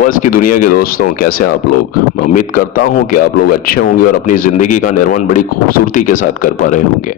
आवाज की दुनिया के दोस्तों, कैसे हैं आप लोग। मैं उम्मीद करता हूं कि आप लोग अच्छे होंगे और अपनी जिंदगी का निर्माण बड़ी खूबसूरती के साथ कर पा रहे होंगे,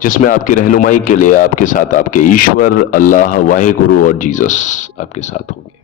जिसमें आपकी रहनुमाई के लिए आपके साथ आपके ईश्वर, अल्लाह, वाहेगुरु और जीसस आपके साथ होंगे।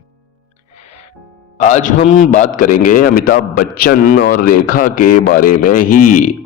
आज हम बात करेंगे अमिताभ बच्चन और रेखा के बारे में ही,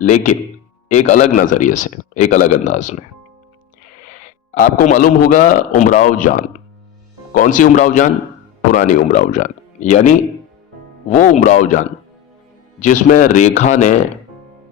लेकिन एक अलग नजरिए से, एक अलग अंदाज में। आपको मालूम होगा उमराव जान। कौन सी उमराव जान? पुरानी उमराव जान, यानी वो उमराव जान जिसमें रेखा ने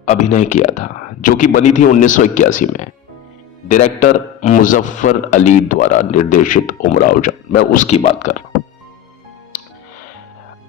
अभिनय किया था, जो कि बनी थी 1981 में डायरेक्टर मुजफ्फर अली द्वारा निर्देशित उमराव जान। मैं उसकी बात कर रहा हूं।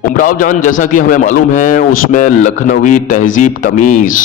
उमराव जान, जैसा कि हमें मालूम है, उसमें लखनवी तहजीब तमीज,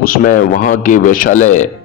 उसमें वहां के वैशाल्य,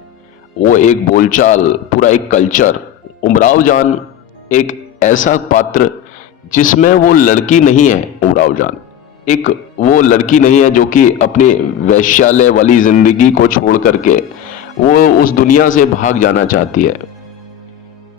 वो एक बोलचाल, पूरा एक कल्चर। उमराव जान एक ऐसा पात्र जिसमें वो लड़की नहीं है। उमराव जान एक वो लड़की नहीं है जो कि अपने वैश्यालय वाली जिंदगी को छोड़ करके वो उस दुनिया से भाग जाना चाहती है।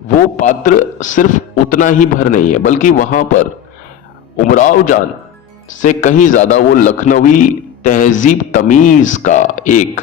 वो पात्र सिर्फ उतना ही भर नहीं है, बल्कि वहां पर उमराव जान से कहीं ज्यादा वो लखनवी तहजीब तमीज का एक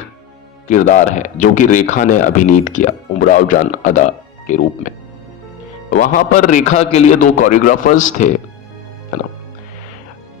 किरदार है, जो कि रेखा ने अभिनीत किया उमराव जान अदा के रूप में। वहां पर रेखा के लिए दो कोरियोग्राफर्स थे, है ना।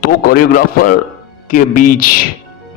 दो कोरियोग्राफर के बीच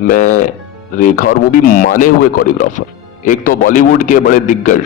में रेखा, और वो भी माने हुए कोरियोग्राफर, एक तो बॉलीवुड के बड़े दिग्गज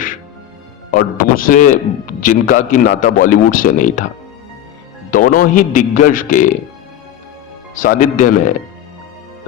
और दूसरे जिनका की नाता बॉलीवुड से नहीं था। दोनों ही दिग्गज के सानिध्य में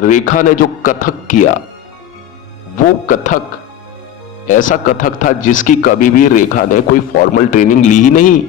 रेखा ने जो कथक किया, वो कथक ऐसा कथक था जिसकी कभी भी रेखा ने कोई फॉर्मल ट्रेनिंग ली ही नहीं।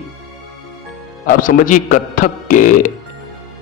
आप समझिए, कथक के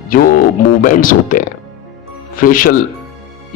जो मूवमेंट्स होते हैं, फेशियल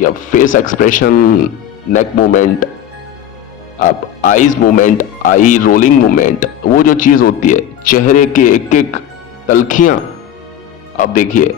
या फेस एक्सप्रेशन, नेक मूवमेंट, आप आईज मूवमेंट, आई रोलिंग मूवमेंट, वो जो चीज होती है, चेहरे के एक एक तलखियां, आप देखिए,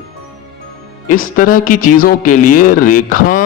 इस तरह की चीजों के लिए रेखा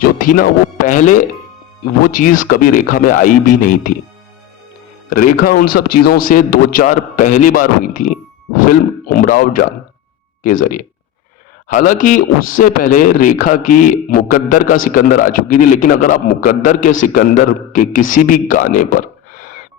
जो थी ना, वो पहले वो चीज कभी रेखा में आई भी नहीं थी। रेखा उन सब चीजों से दो चार पहली बार हुई थी फिल्म उमराव जान के जरिए। हालांकि उससे पहले रेखा की मुकद्दर का सिकंदर आ चुकी थी, लेकिन अगर आप मुकद्दर के सिकंदर के किसी भी गाने पर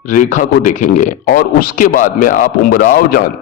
रेखा को देखेंगे और उसके बाद में आप उमराव जान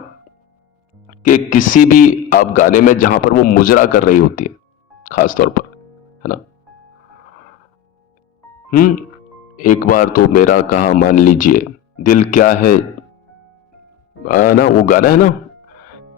के किसी भी आप गाने में जहां पर वो मुजरा कर रही होती है, खासतौर पर, है ना, एक बार तो मेरा कहा मान लीजिए, दिल क्या है ना, वो गाना है ना,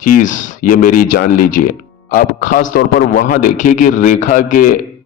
चीज ये मेरी जान लीजिए। आप खास तौर पर वहां देखिए कि रेखा के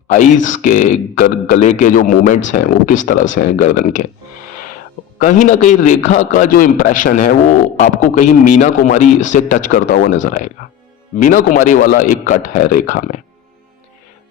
आईज के गले के जो मूवमेंट्स हैं वो किस तरह से हैं, गर्दन के। कहीं ना कहीं रेखा का जो इंप्रेशन है वो आपको कहीं मीना कुमारी से टच करता हुआ नजर आएगा। मीना कुमारी वाला एक कट है रेखा में।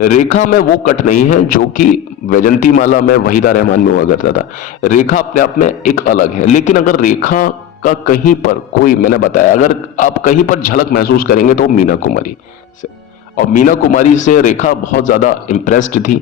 रेखा में वो कट नहीं है जो कि वैजंती माला में वहीदा रहमान में हुआ करता था। रेखा अपने आप में एक अलग है, लेकिन अगर रेखा का कहीं पर कोई, मैंने बताया, अगर आप कहीं पर झलक महसूस करेंगे तो मीना कुमारी से, और मीना कुमारी से रेखा बहुत ज्यादा इंप्रेस्ड थी।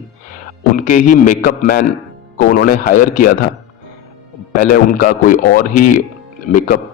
उनके ही मेकअप मैन को उन्होंने हायर किया था। पहले उनका कोई और ही मेकअप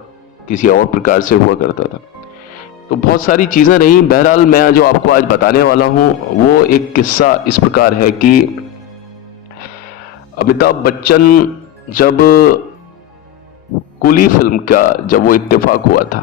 किसी और प्रकार से हुआ करता था। तो बहुत सारी चीजें रही। बहरहाल मैं जो आपको आज बताने वाला हूं वो एक किस्सा इस प्रकार है कि अमिताभ बच्चन, जब कुली फिल्म का जब वो इत्तेफाक हुआ था,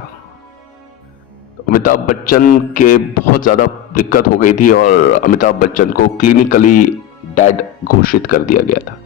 तो अमिताभ बच्चन के बहुत ज्यादा दिक्कत हो गई थी और अमिताभ बच्चन को क्लिनिकली डेड घोषित कर दिया गया था।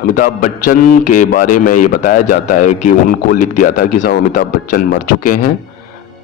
अमिताभ बच्चन के बारे में ये बताया जाता है कि उनको लिख दिया था कि साहब अमिताभ बच्चन मर चुके हैं,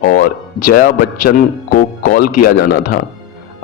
और जया बच्चन को कॉल किया जाना था।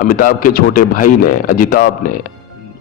अमिताभ के छोटे भाई ने, अजिताभ ने,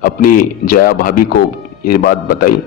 अपनी जया भाभी को ये बात बताई।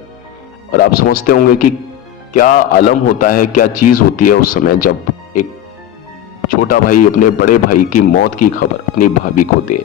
और आप समझते होंगे कि क्या आलम होता है, क्या चीज होती है उस समय जब एक छोटा भाई अपने बड़े भाई की मौत की खबर अपनी भाभी को दे,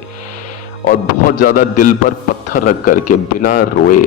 और बहुत ज्यादा दिल पर पत्थर रख करके बिना रोए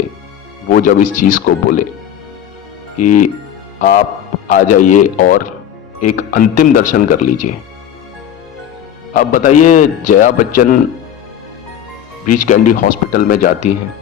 वो जब इस चीज को बोले कि आप आ जाइए और एक अंतिम दर्शन कर लीजिए। अब बताइए, Jaya Bachchan breach candy hospital में जाती हैं,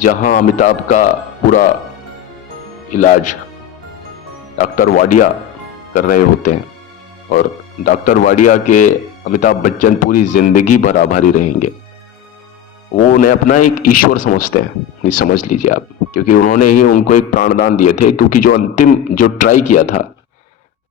जहां अमिताभ का पूरा इलाज डॉक्टर वाडिया कर रहे होते हैं और डॉक्टर वाडिया के अमिताभ बच्चन पूरी जिंदगी भर आभारी रहेंगे। वो उन्हें अपना एक ईश्वर समझते हैं, ये समझ लीजिए आप, क्योंकि उन्होंने ही उनको एक प्राणदान दिए थे। क्योंकि जो अंतिम जो ट्राई किया था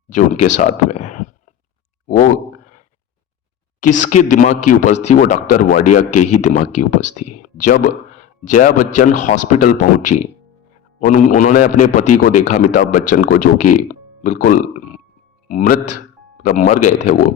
जो उनके साथ में, वो किसके दिमाग की उपज थी? वो डॉक्टर वाडिया के ही दिमाग की उपज थी। जब जया बच्चन हॉस्पिटल पहुंची, उन्होंने अपने पति को देखा, अमिताभ बच्चन को, जो कि बिल्कुल मृत, मतलब मर गए थे वो।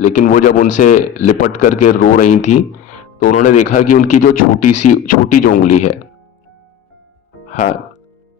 लेकिन वो जब उनसे लिपट करके रो रही थी तो उन्होंने देखा कि उनकी जो छोटी जो उंगली है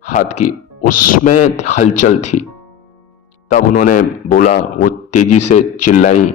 हाथ की, उसमें हलचल थी। तब उन्होंने बोला, वो तेजी से चिल्लाई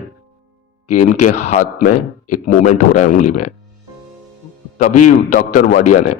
कि इनके हाथ में एक मूवमेंट हो रहा है उंगली में। तभी डॉक्टर वाडिया ने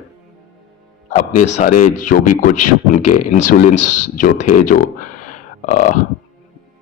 अपने सारे जो भी कुछ उनके इंसुलिन जो थे, जो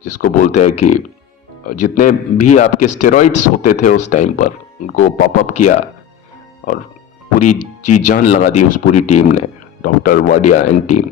जिसको बोलते हैं कि जितने भी आपके स्टेरॉइड्स होते थे उस टाइम पर, उनको पॉपअप किया और पूरी जी जान लगा दी उस पूरी टीम ने, डॉक्टर वाडिया एंड टीम।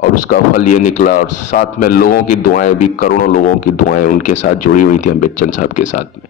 और उसका फल ये निकला, और साथ में लोगों की दुआएं भी, करोड़ों लोगों की दुआएं उनके साथ जुड़ी हुई थी बच्चन साहब के साथ में।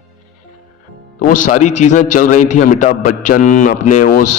तो वो सारी चीजें चल रही थी। अमिताभ बच्चन अपने उस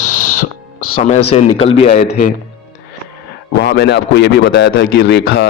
समय से निकल भी आए थे। वहां मैंने आपको यह भी बताया था कि रेखा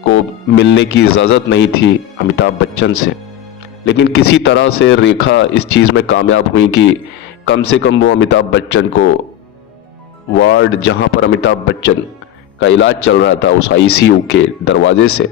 को मिलने की इजाजत नहीं थी अमिताभ बच्चन से, लेकिन किसी तरह से रेखा इस चीज में कामयाब हुई कि कम से कम वो अमिताभ बच्चन को वार्ड जहां पर अमिताभ बच्चन का इलाज चल रहा था, उस आईसीयू के दरवाजे से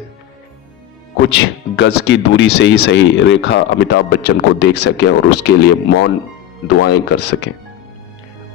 कुछ गज की दूरी से ही सही, रेखा अमिताभ बच्चन को देख सके और उसके लिए मौन दुआएं कर सके।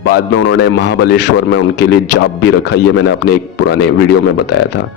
बाद में उन्होंने महाबलेश्वर में उनके लिए जाप भी रखा, ये मैंने अपने एक पुराने वीडियो में बताया था।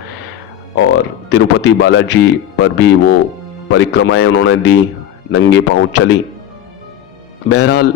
और तिरुपति बालाजी पर भी वो परिक्रमाएं उन्होंने दी, नंगे पांव चली। बहरहाल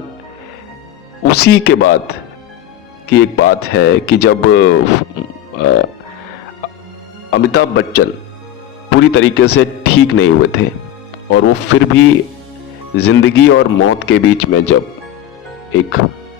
उसी के बाद की एक बात है कि जब अमिताभ बच्चन पूरी तरीके से ठीक नहीं हुए थे और वो फिर भी जिंदगी और मौत के बीच में जब एक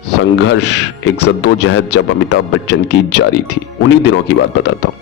संघर्ष, एक जद्दोजहद जब अमिताभ बच्चन की जारी थी, उन्हीं दिनों की बात बताता हूं।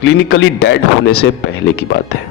क्लिनिकली डेड होने से पहले की बात है।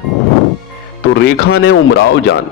तो रेखा ने उमराव जान,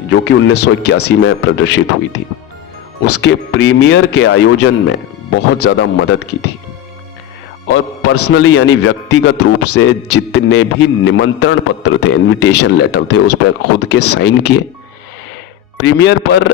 जो कि 1981 में प्रदर्शित हुई थी, उसके प्रीमियर के आयोजन में बहुत ज्यादा मदद की थी। और पर्सनली यानी व्यक्तिगत रूप से जितने भी निमंत्रण पत्र थे, इनविटेशन लेटर थे, उस पर खुद के साइन किए। प्रीमियर पर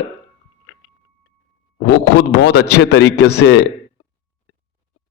वो खुद बहुत अच्छे तरीके से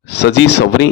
सजी संवरी।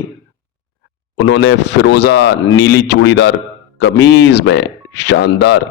उन्होंने फिरोजा नीली चूड़ीदार कमीज में शानदार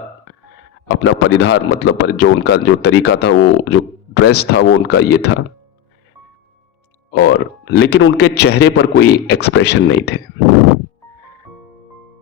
अपना परिधान, मतलब जो उनका जो तरीका था, वो जो ड्रेस था, वो उनका ये था। और लेकिन उनके चेहरे पर कोई एक्सप्रेशन नहीं थे।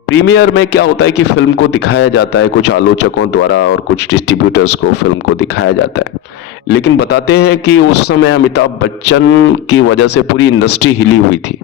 प्रीमियर में क्या होता है कि फिल्म को दिखाया जाता है कुछ आलोचकों द्वारा और कुछ डिस्ट्रीब्यूटर्स को फिल्म को दिखाया जाता है, लेकिन बताते हैं कि उस समय अमिताभ बच्चन की वजह से पूरी इंडस्ट्री हिली हुई थी।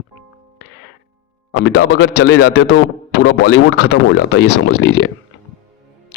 अमिताभ अगर चले जाते तो पूरा बॉलीवुड खत्म हो जाता, ये समझ लीजिए।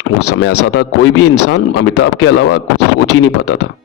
उस समय ऐसा था, कोई भी इंसान अमिताभ के अलावा कुछ सोच ही नहीं पाता था।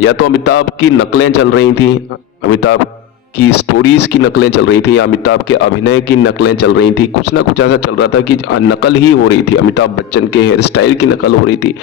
या तो अमिताभ की नकलें चल रही थी, अमिताभ की स्टोरीज की नकलें चल रही थी, या अमिताभ के अभिनय की नकलें चल रही थी। कुछ ना कुछ ऐसा चल रहा था कि नकल ही हो रही थी, अमिताभ बच्चन के हेयर स्टाइल की नकल हो रही थी।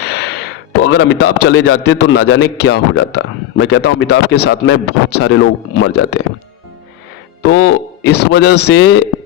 तो अगर अमिताभ चले जाते तो ना जाने क्या हो जाता। मैं कहता हूं अमिताभ के साथ में बहुत सारे लोग मर जाते हैं। तो इस वजह से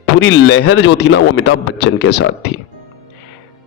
पूरी लहर जो थी ना, वो अमिताभ बच्चन के साथ थी।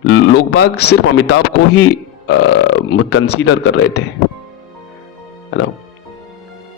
लोग बाग सिर्फ अमिताभ को ही कंसीडर कर रहे थे, है ना।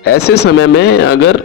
ऐसे समय में अगर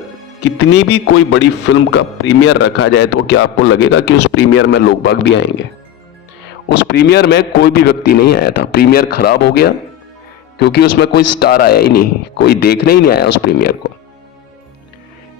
कितनी भी कोई बड़ी फिल्म का प्रीमियर रखा जाए तो क्या आपको लगेगा कि उस प्रीमियर में लोग बाग भी आएंगे? उस प्रीमियर में कोई भी व्यक्ति नहीं आया था। प्रीमियर खराब हो गया क्योंकि उसमें कोई स्टार आया ही नहीं, कोई देखने ही नहीं आया उस प्रीमियर को।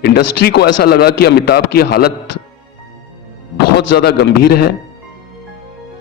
इंडस्ट्री को ऐसा लगा कि अमिताभ की हालत बहुत ज्यादा गंभीर है।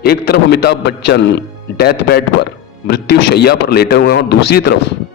एक तरफ अमिताभ बच्चन डेथ बेड पर, मृत्यु शैया पर लेटे हुए हैं, और दूसरी तरफ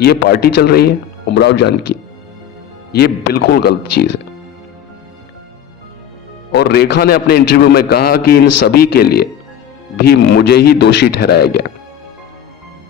ये पार्टी चल रही है उमराव जान की। ये बिल्कुल गलत चीज है। और रेखा ने अपने इंटरव्यू में कहा कि इन सभी के लिए भी मुझे ही दोषी ठहराया गया।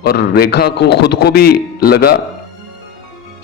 और रेखा को खुद को भी लगा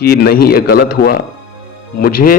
कि नहीं, ये गलत हुआ, मुझे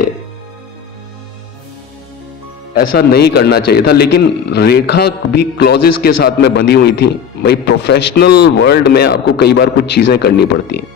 ऐसा नहीं करना चाहिए था, लेकिन रेखा भी क्लॉजेस के साथ में बंधी हुई थी। भाई प्रोफेशनल वर्ल्ड में आपको कई बार कुछ चीजें करनी पड़ती हैं।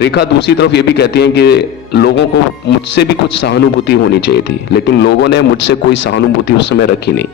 रेखा दूसरी तरफ ये भी कहती हैं कि लोगों को मुझसे भी कुछ सहानुभूति होनी चाहिए थी, लेकिन लोगों ने मुझसे कोई सहानुभूति उस समय रखी नहीं।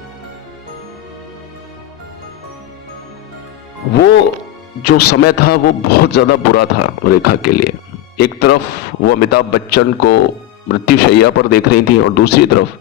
वो जो समय था वो बहुत ज्यादा बुरा था रेखा के लिए। एक तरफ वो अमिताभ बच्चन को मृत्युशैया पर देख रही थी और दूसरी तरफ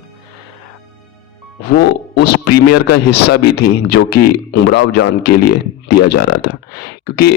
वो उस प्रीमियर का हिस्सा भी थी जो कि उमराव जान के लिए दिया जा रहा था। क्योंकि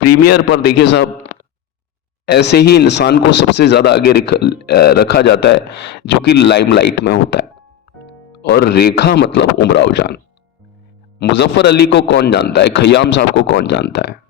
प्रीमियर पर देखिए साहब, ऐसे ही इंसान को सबसे ज्यादा आगे रखा जाता है जो कि लाइमलाइट में होता है। और रेखा मतलब उमराव जान। मुजफ्फर अली को कौन जानता है, खयाम साहब को कौन जानता है।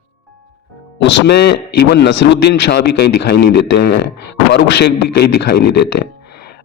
उसमें इवन नसीरुद्दीन शाह भी कहीं दिखाई नहीं देते हैं, फारूक शेख भी कहीं दिखाई नहीं देते हैं।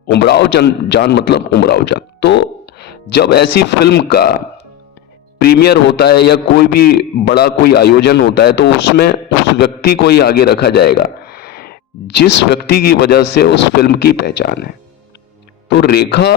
उमराव जान मतलब उमराव जान। तो जब ऐसी फिल्म का प्रीमियर होता है या कोई भी बड़ा कोई आयोजन होता है, तो उसमें उस व्यक्ति को ही आगे रखा जाएगा जिस व्यक्ति की वजह से उस फिल्म की पहचान है। तो रेखा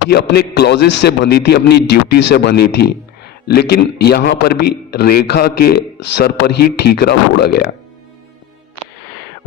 भी अपने क्लॉजेस से बंधी थी, अपनी ड्यूटी से बंधी थी, लेकिन यहां पर भी रेखा के सर पर ही ठीकरा फोड़ा गया।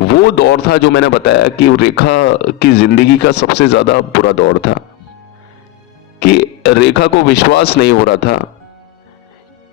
वो दौर था जो मैंने बताया कि रेखा की जिंदगी का सबसे ज्यादा बुरा दौर था, कि रेखा को विश्वास नहीं हो रहा था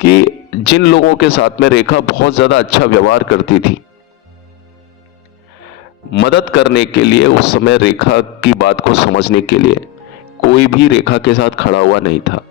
कि जिन लोगों के साथ में रेखा बहुत ज्यादा अच्छा व्यवहार करती थी, मदद करने के लिए, उस समय रेखा की बात को समझने के लिए कोई भी रेखा के साथ खड़ा हुआ नहीं था।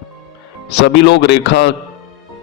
सभी लोग रेखा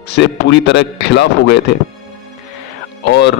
से पूरी तरह खिलाफ हो गए थे। और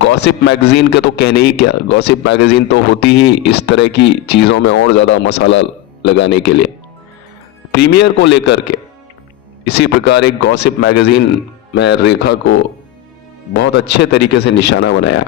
गॉसिप मैगजीन के तो कहने ही क्या, गॉसिप मैगजीन तो होती ही इस तरह की चीजों में और ज्यादा मसाला लगाने के लिए। प्रीमियर को लेकर के इसी प्रकार एक गॉसिप मैगजीन में रेखा को बहुत अच्छे तरीके से निशाना बनाया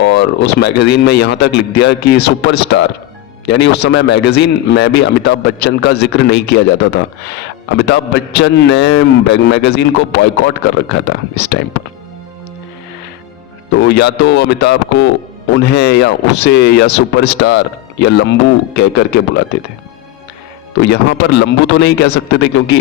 और उस मैगजीन में यहां तक लिख दिया कि सुपरस्टार, यानी उस समय मैगजीन में भी अमिताभ बच्चन का जिक्र नहीं किया जाता था। अमिताभ बच्चन ने मैगजीन को बॉयकॉट कर रखा था इस टाइम पर। तो या तो अमिताभ को उन्हें या उसे या सुपरस्टार या लंबू कह करके बुलाते थे। तो यहां पर लंबू तो नहीं कह सकते थे क्योंकि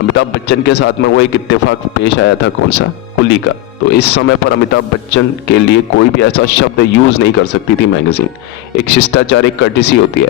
अमिताभ बच्चन के साथ में वो एक इत्तेफाक पेश आया था, कौन सा, कुली का। तो इस समय पर अमिताभ बच्चन के लिए कोई भी ऐसा शब्द यूज नहीं कर सकती थी मैगजीन। एक शिष्टाचार, एक कर्टिसी होती है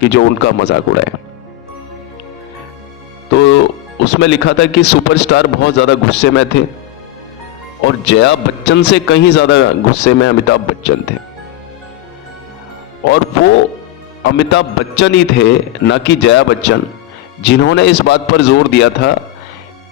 कि जो उनका मजाक उड़ाए। तो उसमें लिखा था कि सुपरस्टार बहुत ज्यादा गुस्से में थे और जया बच्चन से कहीं ज्यादा गुस्से में अमिताभ बच्चन थे। और वो अमिताभ बच्चन ही थे, ना कि जया बच्चन, जिन्होंने इस बात पर जोर दिया था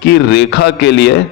कि रेखा के लिए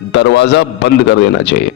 दरवाजा बंद कर देना चाहिए।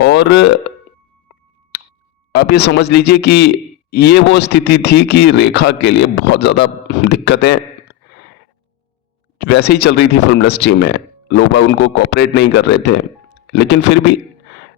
और आप ये समझ लीजिए कि ये वो स्थिति थी कि रेखा के लिए बहुत ज्यादा दिक्कतें वैसे ही चल रही थी फिल्म इंडस्ट्री में, लोग उनको कॉपरेट नहीं कर रहे थे, लेकिन फिर भी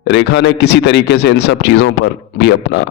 रेखा ने किसी तरीके से इन सब चीजों पर भी अपना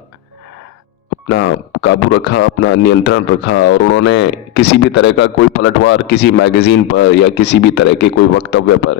काबू रखा, अपना नियंत्रण रखा। और उन्होंने किसी भी तरह का कोई पलटवार किसी मैगजीन पर या किसी भी तरह के कोई वक्तव्य पर,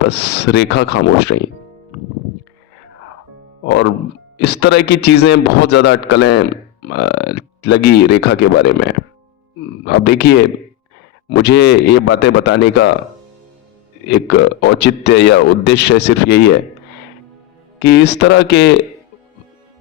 बस रेखा खामोश रही। और इस तरह की चीजें, बहुत ज्यादा अटकलें लगी रेखा के बारे में। अब देखिए, मुझे ये बातें बताने का एक औचित्य या उद्देश्य सिर्फ यही है कि इस तरह के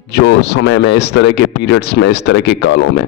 जो समय में, इस तरह के पीरियड्स में, इस तरह के कालों में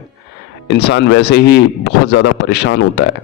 इंसान वैसे ही बहुत ज़्यादा परेशान होता है,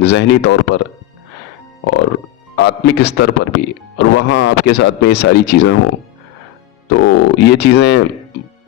जहनी तौर पर और आत्मिक स्तर पर भी। और वहाँ आपके साथ में ये सारी चीज़ें हों तो ये चीज़ें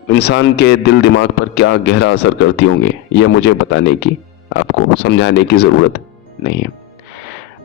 इंसान के दिल दिमाग पर क्या गहरा असर करती होंगी, ये मुझे बताने की, आपको समझाने की ज़रूरत नहीं है।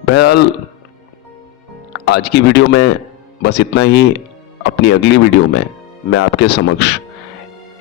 बहरहाल आज की वीडियो में बस इतना ही। अपनी अगली वीडियो में मैं आपके समक्ष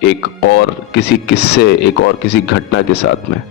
एक और किसी किस्से, एक और किसी घटना के साथ में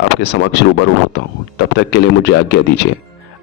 आपके समक्ष रूबरू होता हूँ। तब तक के लिए मुझे आज्ञा दीजिए।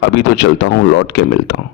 अभी तो चलता हूँ, लौट के मिलता हूँ।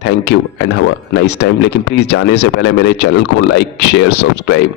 Thank you and have a nice time. लेकिन प्लीज़ जाने से पहले मेरे चैनल को लाइक, शेयर, सब्सक्राइब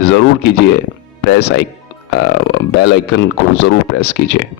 ज़रूर कीजिए। बेल आइकन को ज़रूर प्रेस कीजिए।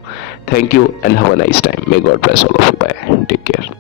Thank you and have a nice time. May God bless all of you. Bye, take care.